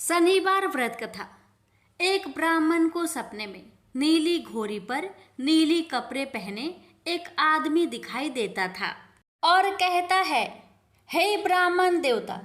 शनिवार व्रत कथा। एक ब्राह्मण को सपने में नीली घोड़ी पर नीली कपड़े पहने एक आदमी दिखाई देता था और कहता है, हे ब्राह्मण देवता,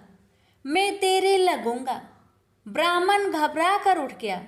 मैं तेरे लगूंगा। ब्राह्मण घबरा कर उठ गया।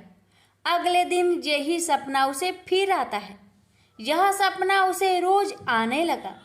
अगले दिन यही सपना उसे फिर आता है। यह सपना उसे रोज आने लगा।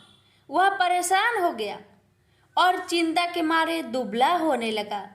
वह परेशान हो गया और चिंता के मारे दुबला होने लगा।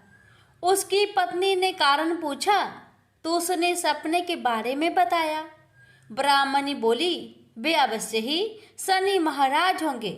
उसकी पत्नी ने कारण पूछा तो उसने सपने के बारे में बताया। ब्राह्मणी बोली, वे अवश्य ही शनि महाराज होंगे।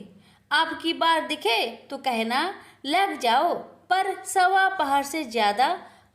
अब की बार दिखे तो कहना लग जाओ, पर सवा पहर से ज्यादा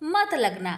मत लगना।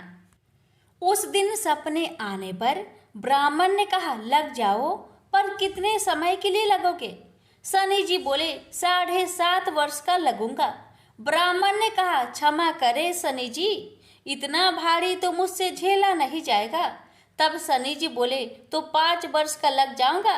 उस दिन सपने आने पर ब्राह्मण ने कहा, लग जाओ, पर कितने समय के लिए लगोगे? शनि जी बोले, 7.5 वर्ष का लगूंगा। ब्राह्मण ने कहा, क्षमा करे शनि जी, इतना भारी तो मुझसे झेला नहीं जाएगा। तब शनि जी बोले, तो 5 वर्ष का लग जाऊंगा।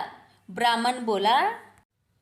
ब्राह्मण बोला,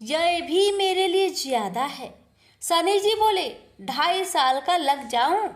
यह भी मेरे लिए ज्यादा है। शनि जी बोले, 2.5 साल का लग जाऊं।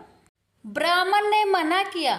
ब्राह्मण ने मना किया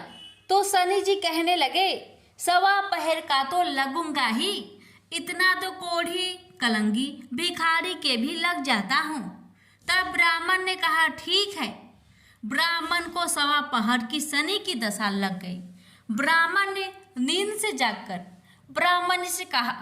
तो शनि जी कहने लगे, सवा पहर का तो लगूंगा ही, इतना तो कोढ़ी कलंगी भिखारी के भी लग जाता हूँ। तब ब्राह्मण ने कहा, ठीक है। ब्राह्मण को सवा पहर की शनि की दशा लग गई। ब्राह्मण ने नींद से जागकर ब्राह्मणी से कहा,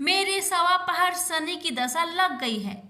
मेरे सवा पहर शनि की दशा लग गई है,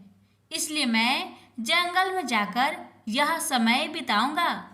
इसलिए मैं जंगल में जाकर यह समय बिताऊंगा।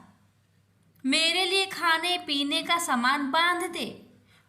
मेरे लिए खाने पीने का सामान बांध दे।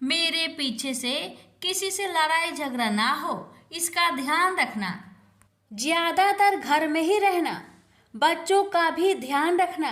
मेरे पीछे से किसी से लड़ाई झगड़ा ना हो, इसका ध्यान रखना। ज्यादातर घर में ही रहना। बच्चों का भी ध्यान रखना।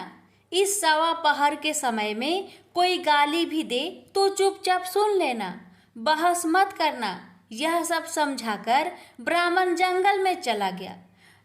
इस सवा पहर के समय में कोई गाली भी दे तो चुपचाप सुन लेना, बहस मत करना। यह सब समझाकर ब्राह्मण जंगल में चला गया।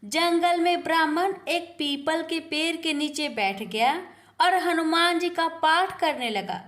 जंगल में ब्राह्मण एक पीपल के पेड़ के नीचे बैठ गया और हनुमान जी का पाठ करने लगा।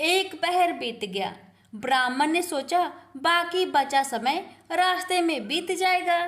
1 पहर बीत गया। ब्राह्मण ने सोचा बाकी बचा समय रास्ते में बीत जाएगा,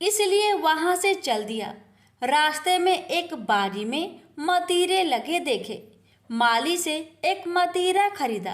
इसलिए वहां से चल दिया। रास्ते में एक बारी में मतीरे लगे देखे। माली से एक मतीरा खरीदा,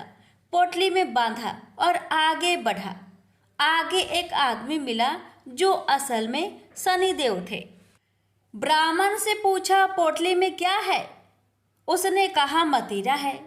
पोटली में बांधा और आगे बढ़ा। आगे एक आदमी मिला जो असल में शनिदेव थे। ब्राह्मण से पूछा, पोटली में क्या है? उसने कहा, मतीरा है।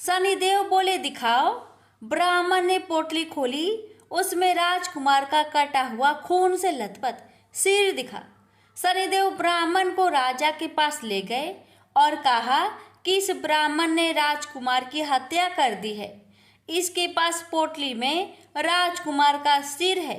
शनिदेव बोले, दिखाओ। ब्राह्मण ने पोटली खोली। उसमें राजकुमार का कटा हुआ खून से लथपथ सिर दिखा। शनिदेव ब्राह्मण को राजा के पास ले गए और कहा कि इस ब्राह्मण ने राजकुमार की हत्या कर दी है। इसके पास पोटली में राजकुमार का सिर है।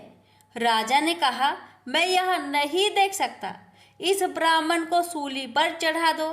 राजा ने कहा, मैं यह नहीं देख सकता, इस ब्राह्मण को सूली पर चढ़ा दो।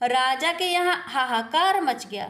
राजा के यहाँ हाहाकार मच गया।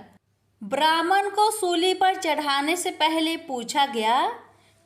ब्राह्मण को सूली पर चढ़ाने से पहले पूछा गया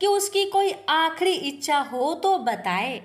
कि उसकी कोई आखिरी इच्छा हो तो बताए।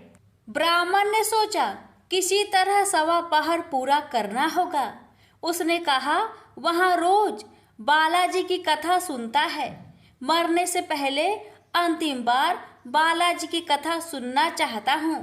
ब्राह्मण ने सोचा किसी तरह सवा पहर पूरा करना होगा। उसने कहा, वहाँ रोज बालाजी की कथा सुनता है। मरने से पहले अंतिम बार बालाजी की कथा सुनना चाहता हूँ।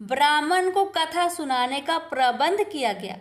ब्राह्मण को कथा सुनाने का प्रबंध किया गया।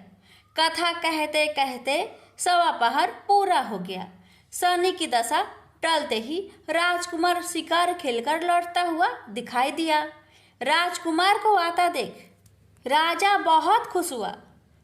कथा कहते कहते सवा पहर पूरा हो गया। शनि की दशा टलते ही राजकुमार शिकार खेलकर लौटता हुआ दिखाई दिया। राजकुमार को आता देख राजा बहुत खुश हुआ,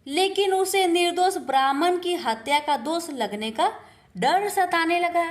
लेकिन उसे निर्दोष ब्राह्मण की हत्या का दोष लगने का डर सताने लगा।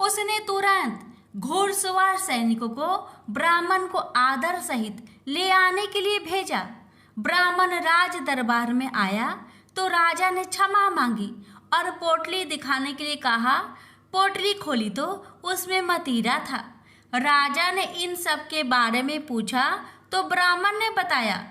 उसने तुरंत घोड़सवार सैनिकों को ब्राह्मण को आदर सहित ले आने के लिए भेजा। ब्राह्मण राज दरबार में आया तो राजा ने क्षमा मांगी और पोटली दिखाने के लिए कहा। पोटली खोली तो उसमें मतीरा था। राजा ने इन सब के बारे में पूछा तो ब्राह्मण ने बताया,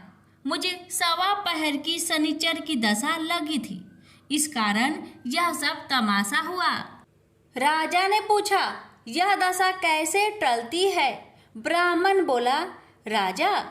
मुझे सवा पहर की शनिचर की दशा लगी थी, इस कारण यह सब तमाशा हुआ। राजा ने पूछा, यह दशा कैसे टलती है? ब्राह्मण बोला, राजा,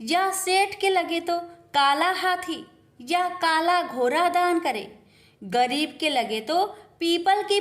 यह सेठ के लगे तो काला हाथी या काला घोड़ा दान करे, गरीब के लगे तो पीपल की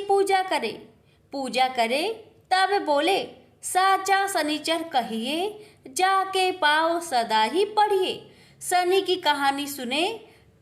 पूजा करे तब बोले, साचा शनिचर कहिए, जाके पाओ सदा ही पढ़िए। शनि की कहानी सुने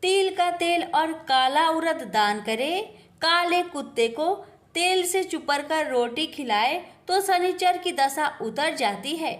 तिल का तेल और काला उड़द दान करे, काले कुत्ते को तेल से चुपर कर रोटी खिलाए तो शनिचर की दशा उतर जाती है।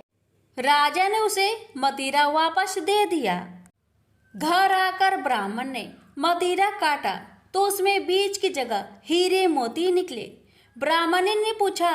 राजा ने उसे मदिरा वापस दे दिया। घर आकर ब्राह्मण ने मदिरा काटा तो उसमें बीज की जगह हीरे मोती निकले। ब्राह्मण ने पूछा,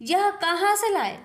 यह कहाँ से लाए?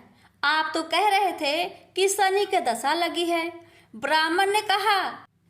आप तो कह रहे थे कि शनि की दशा लगी है। ब्राह्मण ने कहा,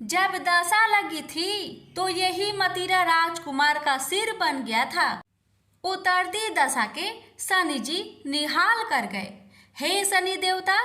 जब दशा लगी थी तो यही मदिरा राजकुमार का सिर बन गया था। उतरती दशा के शनि जी निहाल कर गए। हे शनि देवता,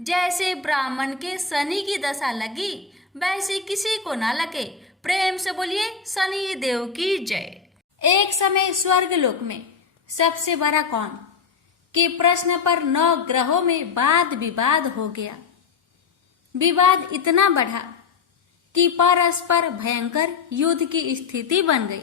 जैसे ब्राह्मण के शनि की दशा लगी वैसे किसी को ना लगे। प्रेम से बोलिए शनि देव की जय। एक समय स्वर्ग लोक में सबसे बड़ा कौन के प्रश्न पर 9 ग्रहों में वाद विवाद हो गया। विवाद इतना बढ़ा कि परस्पर भयंकर युद्ध की स्थिति बन गई।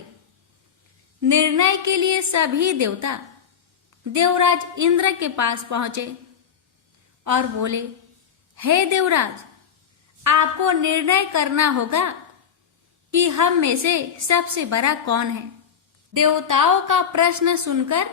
निर्णय के लिए सभी देवता देवराज इंद्र के पास पहुंचे और बोले, हे देवराज, आपको निर्णय करना होगा कि हम में से सबसे बड़ा कौन है। देवताओं का प्रश्न सुनकर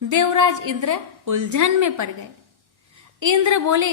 देवराज इंद्र उलझन में पड़ गए। इंद्र बोले,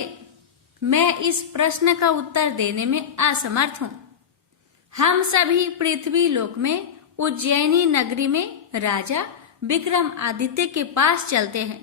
मैं इस प्रश्न का उत्तर देने में असमर्थ हूं। हम सभी पृथ्वी लोक में उज्जैनी नगरी में राजा विक्रमादित्य के पास चलते हैं।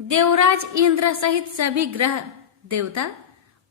देवराज इंद्र सहित सभी ग्रह देवता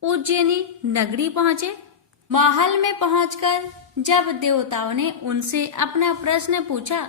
उज्जैनी नगरी पहुंचे। महल में पहुंचकर जब देवताओं ने उनसे अपना प्रश्न पूछा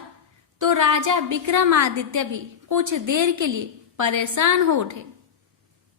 तो राजा विक्रमादित्य भी कुछ देर के लिए परेशान हो उठे,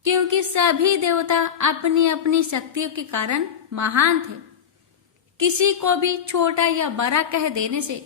क्योंकि सभी देवता अपनी अपनी शक्तियों के कारण महान थे। किसी को भी छोटा या बड़ा कह देने से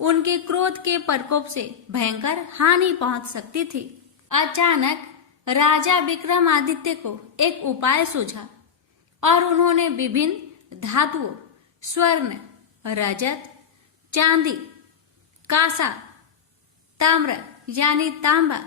उनके क्रोध के प्रकोप से भयंकर हानि पहुंच सकती थी। अचानक राजा विक्रमादित्य को एक उपाय सूझा और उन्होंने विभिन्न धातुओं स्वर्ण, रजत, चांदी, कांसा, ताम्र यानी तांबा,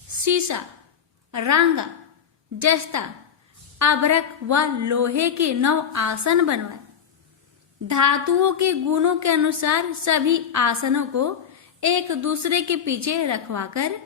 सीसा, रांगा, जस्ता, अभ्रक व लोहे के 9 आसन बनवाए। धातुओं के गुणों के अनुसार सभी आसनों को एक दूसरे के पीछे रखवाकर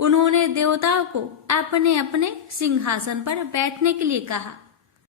उन्होंने देवताओं को अपने अपने सिंहासन पर बैठने के लिए कहा।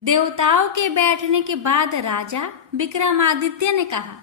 देवताओं के बैठने के बाद राजा विक्रमादित्य ने कहा,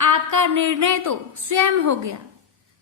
आपका निर्णय तो स्वयं हो गया।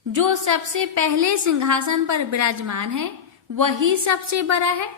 जो सबसे पहले सिंहासन पर विराजमान है वही सबसे बड़ा है।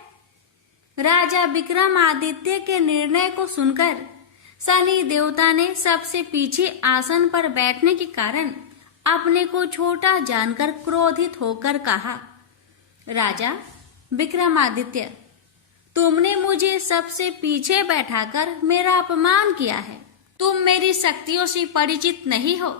राजा विक्रमादित्य के निर्णय को सुनकर शनि देवता ने सबसे पीछे आसन पर बैठने के कारण अपने को छोटा जानकर क्रोधित होकर कहा, राजा विक्रमादित्य, तुमने मुझे सबसे पीछे बैठाकर मेरा अपमान किया है। तुम मेरी शक्तियों से परिचित नहीं हो।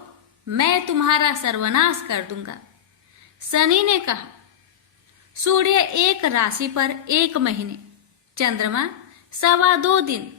मैं तुम्हारा सर्वनाश कर दूंगा। शनि ने कहा, सूर्य एक राशि पर 1 महीने, चंद्रमा 2.25 दिन,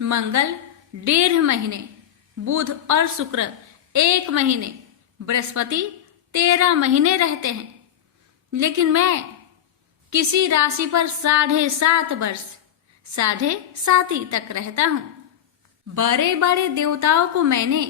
मंगल 1.5 महीने, बुध और शुक्र 1 महीने, बृहस्पति 13 महीने रहते हैं। लेकिन मैं किसी राशि पर 7.5 वर्ष 7.5 तक रहता हूँ। बड़े बड़े देवताओं को मैंने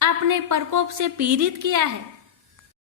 अपने प्रकोप से पीड़ित किया है।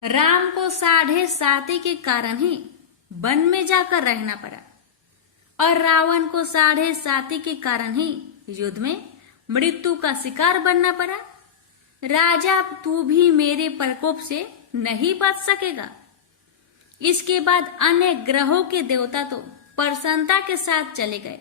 राम को 7.5 के कारण ही वन में जाकर रहना पड़ा और रावण को 7.5 के कारण ही युद्ध में मृत्यु का शिकार बनना पड़ा। राजा, तू भी मेरे प्रकोप से नहीं बच सकेगा। इसके बाद अन्य ग्रहों के देवता तो प्रसन्नता के साथ चले गए,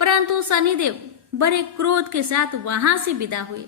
परंतु शनिदेव बड़े क्रोध के साथ वहां से विदा हुए।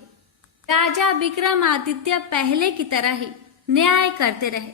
राजा विक्रमादित्य पहले की तरह ही न्याय करते रहे।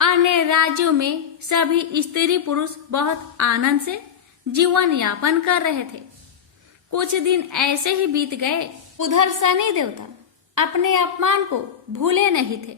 अन्य राज्यों में सभी स्त्री पुरुष बहुत आनंद से जीवन यापन कर रहे थे। कुछ दिन ऐसे ही बीत गए। उधर शनि देवता अपने अपमान को भूले नहीं थे।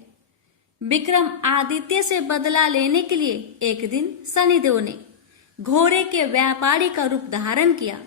विक्रम आदित्य से बदला लेने के लिए एक दिन शनिदेव ने घोड़े के व्यापारी का रूप धारण किया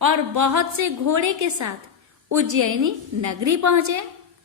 और बहुत से घोड़े के साथ उज्जैनी नगरी पहुंचे।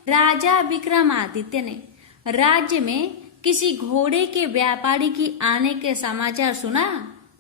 राजा विक्रमादित्य ने राज्य में किसी घोड़े के व्यापारी की आने के समाचार सुना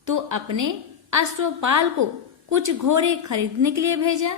तो अपने अश्वपाल को कुछ घोड़े खरीदने के लिए भेजा।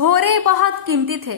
घोड़े बहुत कीमती थे।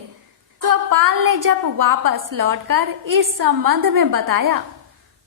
तो पाल ने जब वापस लौटकर इस संबंध में बताया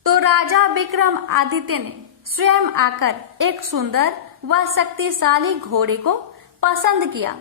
तो राजा विक्रमादित्य ने स्वयं आकर एक सुंदर व शक्तिशाली घोड़े को पसंद किया।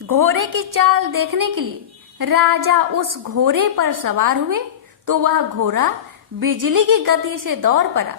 घोड़े की चाल देखने के लिए राजा उस घोड़े पर सवार हुए तो वह घोड़ा बिजली की गति से दौड़ पड़ा।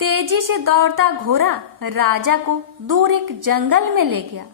तेजी से दौड़ता घोड़ा राजा को दूर एक जंगल में ले गया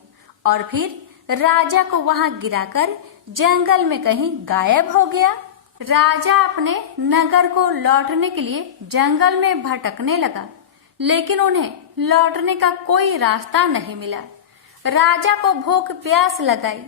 और फिर राजा को वहां गिराकर जंगल में कहीं गायब हो गया। राजा अपने नगर को लौटने के लिए जंगल में भटकने लगा, लेकिन उन्हें लौटने का कोई रास्ता नहीं मिला। राजा को भूख प्यास लगाई।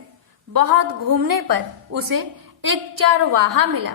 बहुत घूमने पर उसे एक चरवाहा मिला।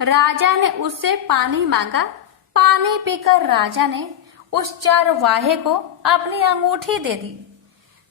राजा ने उससे पानी मांगा। पानी पीकर राजा ने उस चरवाहे को अपनी अंगूठी दे दी।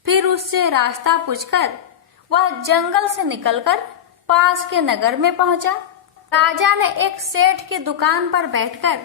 फिर उससे रास्ता पूछकर वह जंगल से निकलकर पास के नगर में पहुंचा। राजा ने एक सेठ की दुकान पर बैठकर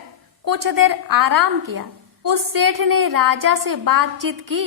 कुछ देर आराम किया। उस सेठ ने राजा से बातचीत की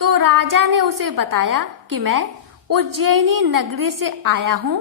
तो राजा ने उसे बताया कि मैं उज्जैनी नगरी से आया हूँ।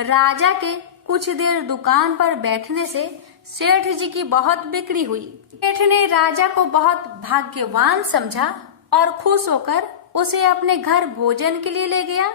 राजा के कुछ देर दुकान पर बैठने से सेठ जी की बहुत बिक्री हुई। सेठ ने राजा को बहुत भाग्यवान समझा और खुश होकर उसे अपने घर भोजन के लिए ले गया।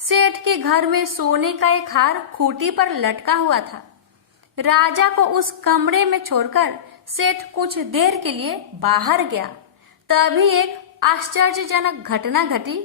सेठ के घर में सोने का एक हार खूंटी पर लटका हुआ था। राजा को उस कमरे में छोड़कर सेठ कुछ देर के लिए बाहर गया। तभी एक आश्चर्यजनक घटना घटी।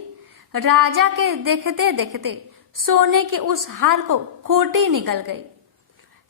राजा के देखते देखते सोने के उस हार को खूंटी निकल गई।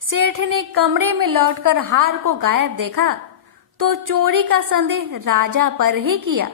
सेठ ने कमरे में लौटकर हार को गायब देखा तो चोरी का संदेह राजा पर ही किया,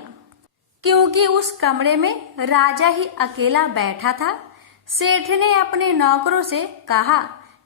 क्योंकि उस कमरे में राजा ही अकेला बैठा था। सेठ ने अपने नौकरों से कहा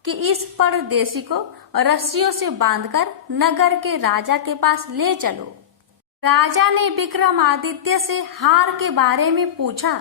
कि इस परदेशी को रस्सियों से बांधकर नगर के राजा के पास ले चलो। राजा ने विक्रमादित्य से हार के बारे में पूछा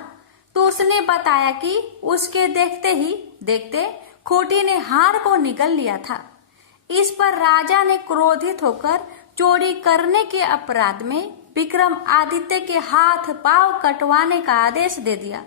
तो उसने बताया कि उसके देखते ही देखते खूंटी ने हार को निगल लिया था। इस पर राजा ने क्रोधित होकर चोरी करने के अपराध में विक्रमादित्य के हाथ पांव कटवाने का आदेश दे दिया।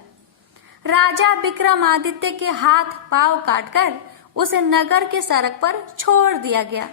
राजा विक्रमादित्य के हाथ पांव काटकर उसे नगर के सड़क पर छोड़ दिया गया।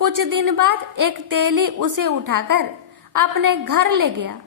कुछ दिन बाद एक तेली उसे उठाकर अपने घर ले गया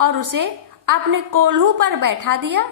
और उसे अपने कोल्हू पर बैठा दिया।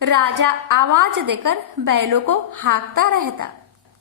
राजा आवाज देकर बैलों को हाँकता रहता।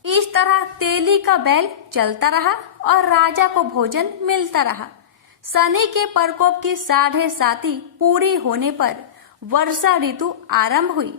इस तरह तेली का बैल चलता रहा और राजा को भोजन मिलता रहा। शनि के प्रकोप की 7.5 पूरी होने पर वर्षा ऋतु आरंभ हुई।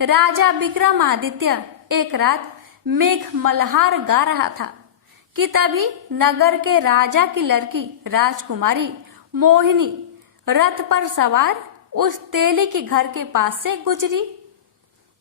राजा विक्रमादित्य एक रात मेघ मल्हार गा रहा था कि तभी नगर के राजा की लड़की राजकुमारी मोहिनी रथ पर सवार उस तेली के घर के पास से गुजरी।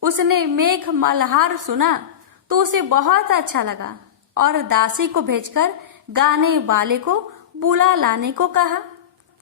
उसने मेघ मल्हार सुना तो उसे बहुत अच्छा लगा और दासी को भेजकर गाने वाले को बुला लाने को कहा।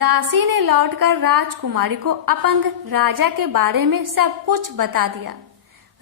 दासी ने लौटकर राजकुमारी को अपंग राजा के बारे में सब कुछ बता दिया।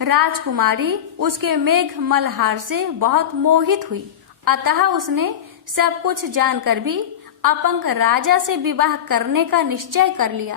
राजकुमारी उसके मेघ मल्हार से बहुत मोहित हुई, अतः उसने सब कुछ जानकर भी अपंग राजा से विवाह करने का निश्चय कर लिया।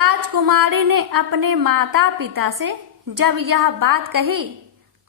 राजकुमारी ने अपने माता पिता से जब यह बात कही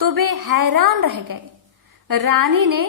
तो वे हैरान रह गए। रानी ने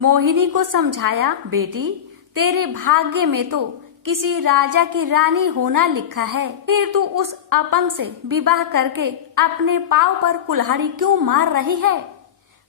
मोहिनी को समझाया, बेटी तेरे भाग्य में तो किसी राजा की रानी होना लिखा है, फिर तू उस अपंग से विवाह करके अपने पांव पर कुल्हाड़ी क्यों मार रही है।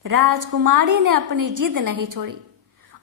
राजकुमारी ने अपनी जिद नहीं छोड़ी।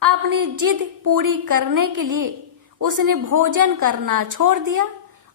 अपनी जिद पूरी करने के लिए उसने भोजन करना छोड़ दिया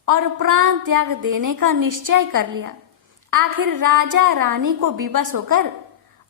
और प्राण त्याग देने का निश्चय कर लिया। आखिर राजा रानी को विवश होकर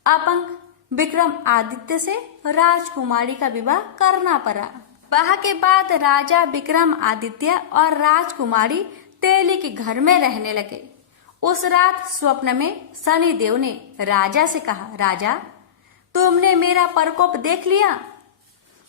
अपंग विक्रमादित्य से राजकुमारी का विवाह करना पड़ा। विवाह के बाद राजा विक्रमादित्य और राजकुमारी तेली के घर में रहने लगे। उस रात स्वप्न में शनिदेव ने राजा से कहा, राजा तुमने मेरा प्रकोप देख लिया।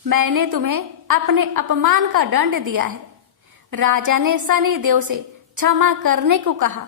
मैंने तुम्हें अपने अपमान का दंड दिया है। राजा ने शनिदेव से क्षमा करने को कहा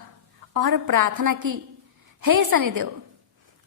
और प्रार्थना की, हे शनिदेव,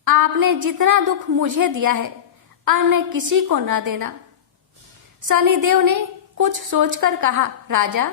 आपने जितना दुख मुझे दिया है अन्य किसी को न देना। शनिदेव ने कुछ सोचकर कहा, राजा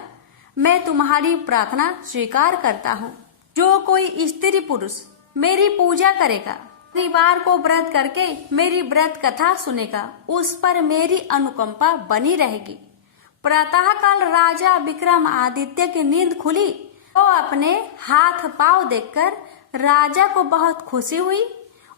मैं तुम्हारी प्रार्थना स्वीकार करता हूँ। जो कोई स्त्री पुरुष मेरी पूजा करेगा, शनिवार को व्रत करके मेरी व्रत कथा सुनेगा, उस पर मेरी अनुकंपा बनी रहेगी। प्रातः काल राजा विक्रमादित्य की नींद खुली तो अपने हाथ पांव देखकर राजा को बहुत खुशी हुई।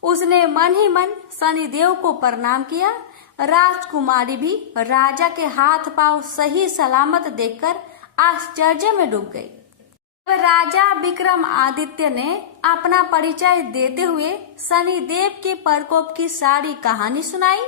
उसने मन ही मन शनिदेव को प्रणाम किया। राजकुमारी भी राजा के हाथ पांव सही सलामत देखकर आश्चर्य में डूब गई। राजा विक्रमादित्य ने अपना परिचय देते हुए शनिदेव के प्रकोप की सारी कहानी सुनाई।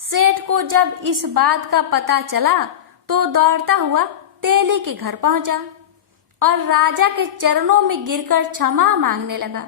सेठ को जब इस बात का पता चला तो दौड़ता हुआ तेली के घर पहुंचा और राजा के चरणों में गिरकर क्षमा मांगने लगा।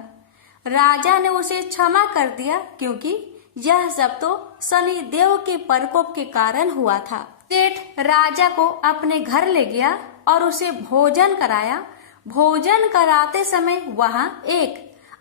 राजा ने उसे क्षमा कर दिया क्योंकि यह सब तो शनिदेव के प्रकोप के कारण हुआ था। सेठ राजा को अपने घर ले गया और उसे भोजन कराया। भोजन कराते समय वहां एक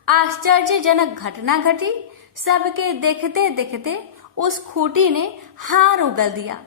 आश्चर्यजनक घटना घटी। सबके देखते देखते उस खूंटी ने हार उगल दिया।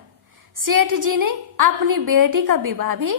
सेठ जी ने अपनी बेटी का विवाह भी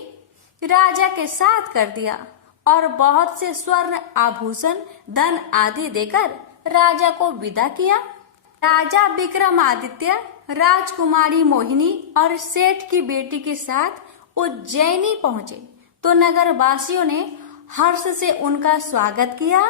राजा के साथ कर दिया और बहुत से स्वर्ण आभूषण, धन आदि देकर राजा को विदा किया। राजा विक्रमादित्य राजकुमारी मोहिनी और सेठ की बेटी के साथ उज्जैनी पहुंचे तो नगर वासियों ने हर्ष से उनका स्वागत किया।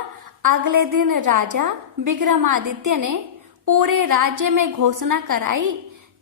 अगले दिन राजा विक्रमादित्य ने पूरे राज्य में घोषणा कराई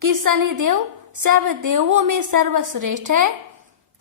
कि शनिदेव सब देवों में सर्वश्रेष्ठ है।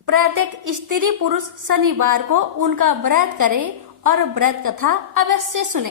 प्रत्येक स्त्री पुरुष शनिवार को उनका व्रत करे और व्रत कथा अवश्य सुने।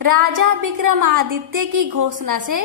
राजा विक्रमादित्य की घोषणा से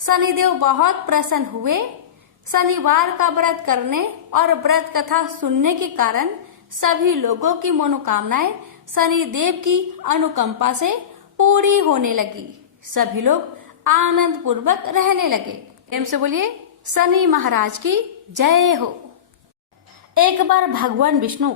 शनिदेव बहुत प्रसन्न हुए। शनिवार का व्रत करने और व्रत कथा सुनने के कारण सभी लोगों की मनोकामनाएं शनिदेव की अनुकंपा से पूरी होने लगी। सभी लोग आनंद पूर्वक रहने लगे। प्रेम से बोलिए शनि महाराज की जय हो। एक बार भगवान विष्णु,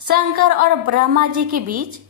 शंकर और ब्रह्मा जी के बीच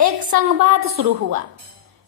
एक संवाद शुरू हुआ।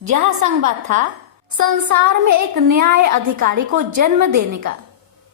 यह संवाद था संसार में एक न्याय अधिकारी को जन्म देने का।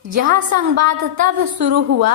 यह संवाद तब शुरू हुआ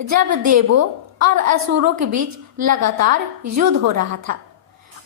जब देवों और असुरों के बीच लगातार युद्ध हो रहा था।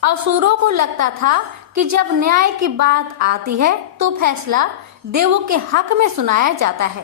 असुरों को लगता था कि जब न्याय की बात आती है तो फैसला देवों के हक में सुनाया जाता है,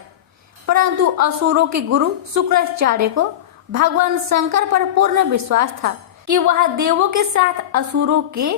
परंतु असुरों के गुरु शुक्राचार्य को भगवान शंकर पर पूर्ण विश्वास था कि वह देवों के साथ असुरों के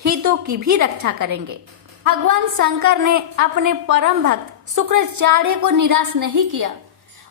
हितों की भी रक्षा करेंगे। भगवान शंकर ने अपने परम भक्त शुक्राचार्य को निराश नहीं किया।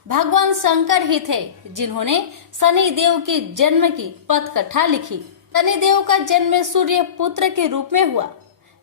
भगवान शंकर ही थे जिन्होंने शनिदेव के जन्म की पथकथा लिखी। शनिदेव का जन्म सूर्य पुत्र के रूप में हुआ,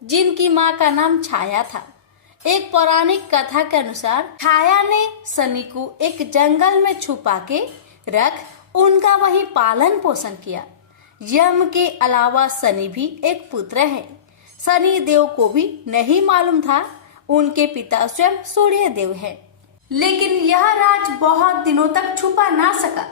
जिनकी मां का नाम छाया था। एक पौराणिक कथा के अनुसार छाया ने शनि को एक जंगल में छुपा के रख उनका वही पालन पोषण किया। यम के अलावा शनि भी एक पुत्र है। शनि देव को भी नहीं मालूम था उनके पिता स्वयं सूर्य देव है। लेकिन यह राज बहुत दिनों तक छुपा ना सका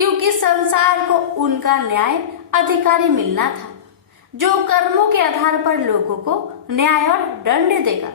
क्योंकि संसार को उनका न्याय अधिकारी मिलना था, जो कर्मों के आधार पर लोगों को न्याय और दंड देगा।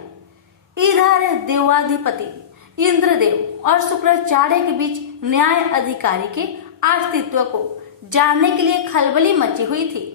इधर देवाधिपति इंद्रदेव और शुक्राचार्य के बीच न्याय अधिकारी के अस्तित्व को जानने के लिए खलबली मची हुई थी।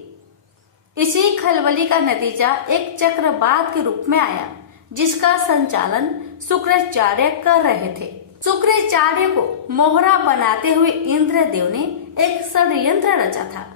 इसी खलबली का नतीजा एक चक्रवात के रूप में आया, जिसका संचालन शुक्राचार्य कर रहे थे। शुक्राचार्य को मोहरा बनाते हुए इंद्रदेव ने एक षड्यंत्र रचा था।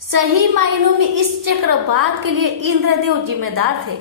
सही मायनों में इस चक्रवात के लिए इंद्रदेव जिम्मेदार थे,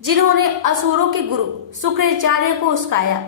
जिन्होंने असुरों के गुरु शुक्राचार्य को उस्काया।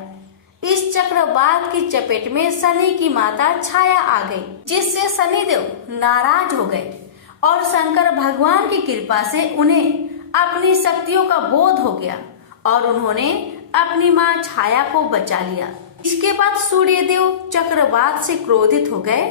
इस चक्रवात की चपेट में शनि की माता छाया आ गई, जिससे शनिदेव नाराज हो गए और शंकर भगवान की कृपा से उन्हें अपनी शक्तियों का बोध हो गया और उन्होंने अपनी मां छाया को बचा लिया। इसके बाद सूर्यदेव चक्रवात से क्रोधित हो गए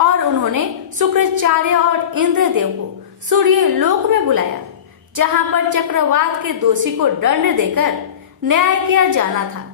और उन्होंने शुक्राचार्य और इंद्रदेव को सूर्य लोक में बुलाया, जहां पर चक्रवात के दोषी को दंड देकर न्याय किया जाना था।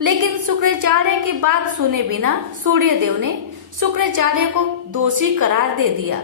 लेकिन शुक्राचार्य की बात सुने बिना सूर्यदेव ने शुक्राचार्य को दोषी करार दे दिया।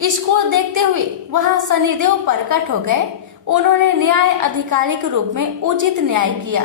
इसको देखते हुए वहां शनिदेव प्रकट हो गए। उन्होंने न्याय अधिकारी के रूप में उचित न्याय किया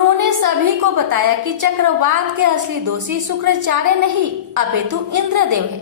उन्होंने सभी को बताया कि चक्रवात के असली दोषी शुक्राचार्य नहीं अपितु इंद्रदेव है।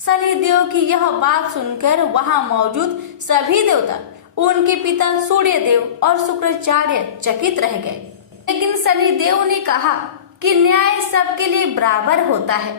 शनिदेव की यह बात सुनकर वहां मौजूद सभी देवता, उनके पिता सूर्यदेव और शुक्राचार्य चकित रह गए। लेकिन शनिदेव ने कहा कि न्याय सबके लिए बराबर होता है,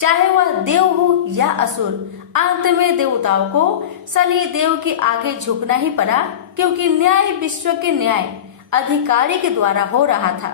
चाहे वह देव हो या असुर। अंत में देवताओं को शनिदेव के आगे झुकना ही पड़ा, क्योंकि न्याय विश्व के न्याय अधिकारी के द्वारा हो रहा था।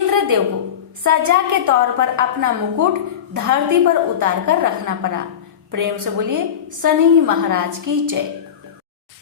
इंद्रदेव को सजा के तौर पर अपना मुकुट धरती पर उतार कर रखना पड़ा। प्रेम से बोलिए शनि महाराज की जय।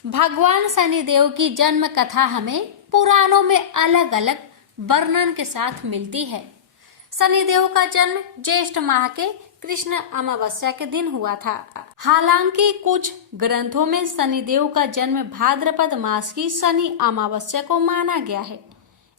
भगवान शनिदेव की जन्म कथा हमें पुराणों में अलग अलग वर्णन के साथ मिलती है। शनिदेव का जन्म ज्येष्ठ माह के कृष्ण अमावस्या के दिन हुआ था। हालांकि कुछ ग्रंथों में शनिदेव का जन्म भाद्रपद मास की शनि अमावस्या को माना गया है।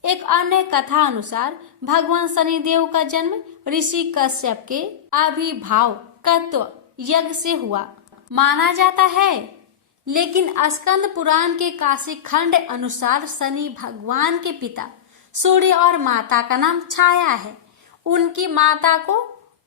एक अन्य कथा अनुसार भगवान शनिदेव का जन्म ऋषि कश्यप के आविर्भाव तत्व यज्ञ से हुआ माना जाता है। लेकिन स्कंद पुराण के काशी खंड अनुसार शनि भगवान के पिता सूर्य और माता का नाम छाया है। उनकी माता को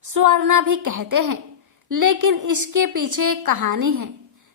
स्वर्णा भी कहते हैं। लेकिन इसके पीछे एक कहानी है।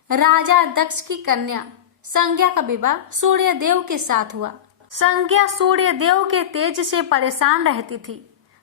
राजा दक्ष की कन्या संज्ञा का विवाह सूर्य देव के साथ हुआ। संज्ञा सूर्य देव के तेज से परेशान रहती थी,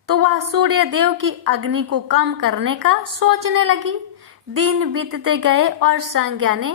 तो वह सूर्य देव की अग्नि को कम करने का सोचने लगी। दिन बीतते गए और संज्ञा ने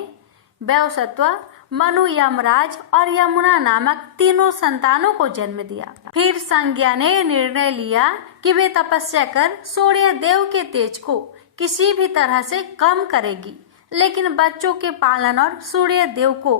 वैवस्वत, मनु, यमराज और यमुना नामक तीनों संतानों को जन्म दिया। फिर संज्ञा ने निर्णय लिया कि वे तपस्या कर सूर्य देव के तेज को किसी भी तरह से कम करेगी। लेकिन बच्चों के पालन और सूर्य देव को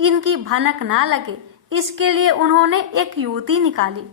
इनकी भनक ना लगे, इसके लिए उन्होंने एक युवती निकाली।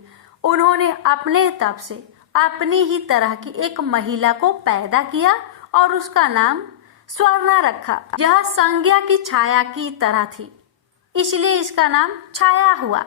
उन्होंने अपने तप से अपनी ही तरह की एक महिला को पैदा किया और उसका नाम स्वर्णा रखा। यह संज्ञा की छाया की तरह थी, इसलिए इसका नाम छाया हुआ।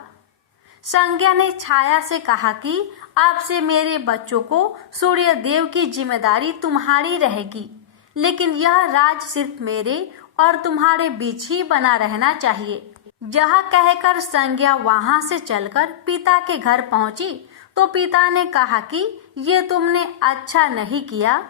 संज्ञा ने छाया से कहा कि अब से मेरे बच्चों को सूर्य देव की जिम्मेदारी तुम्हारी रहेगी, लेकिन यह राज सिर्फ मेरे और तुम्हारे बीच ही बना रहना चाहिए। यह कहकर संज्ञा वहां से चलकर पिता के घर पहुंची, तो पिता ने कहा कि ये तुमने अच्छा नहीं किया,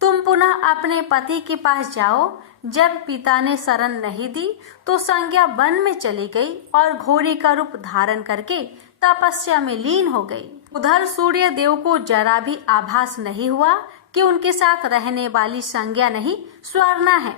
तुम पुनः अपने पति के पास जाओ। जब पिता ने शरण नहीं दी तो संज्ञा वन में चली गई और घोड़ी का रूप धारण करके तपस्या में लीन हो गई। उधर सूर्य देव को जरा भी आभास नहीं हुआ कि उनके साथ रहने वाली संज्ञा नहीं स्वर्णा है।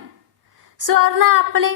स्वर्णा अपने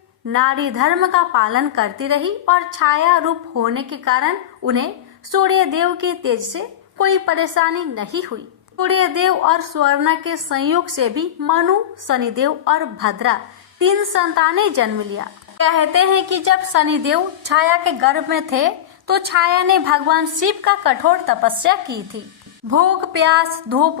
नारी धर्म का पालन करती रही और छाया रूप होने के कारण उन्हें सूर्य देव के तेज से कोई परेशानी नहीं हुई। सूर्य देव और स्वर्णा के संयोग से भी मनु, शनिदेव और भद्रा 3 संतानें जन्म लिया। कहते हैं कि जब शनिदेव छाया के गर्भ में थे तो छाया ने भगवान शिव का कठोर तपस्या की थी। भूख, प्यास, धूप,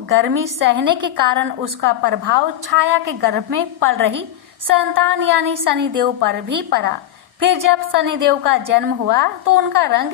गर्मी सहने के कारण उसका प्रभाव छाया के गर्भ में पल रही संतान यानी शनिदेव पर भी पड़ा। फिर जब शनिदेव का जन्म हुआ तो उनका रंग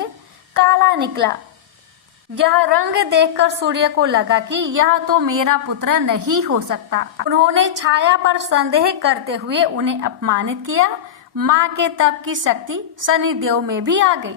काला निकला। यह रंग देखकर सूर्य को लगा कि यह तो मेरा पुत्र नहीं हो सकता। उन्होंने छाया पर संदेह करते हुए उन्हें अपमानित किया। माँ के तप की शक्ति शनिदेव में भी आ गई।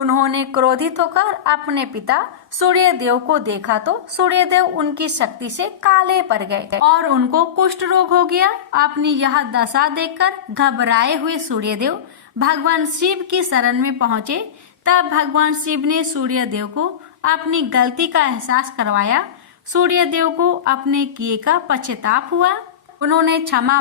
उन्होंने क्रोधित होकर अपने पिता सूर्यदेव को देखा तो सूर्यदेव उनकी शक्ति से काले पड़ गए और उनको कुष्ठ रोग हो गया। अपनी यह दशा देखकर घबराए हुए सूर्यदेव भगवान शिव की शरण में पहुंचे। तब भगवान शिव ने सूर्यदेव को अपनी गलती का एहसास करवाया। सूर्यदेव को अपने किए का पश्चाताप हुआ। उन्होंने क्षमा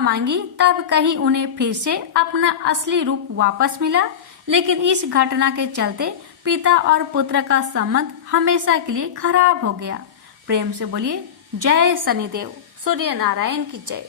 मांगी। तब कहीं उन्हें फिर से अपना असली रूप वापस मिला। लेकिन इस घटना के चलते पिता और पुत्र का संबंध हमेशा के लिए खराब हो गया। प्रेम से बोलिए जय शनिदेव। सूर्य नारायण की जय।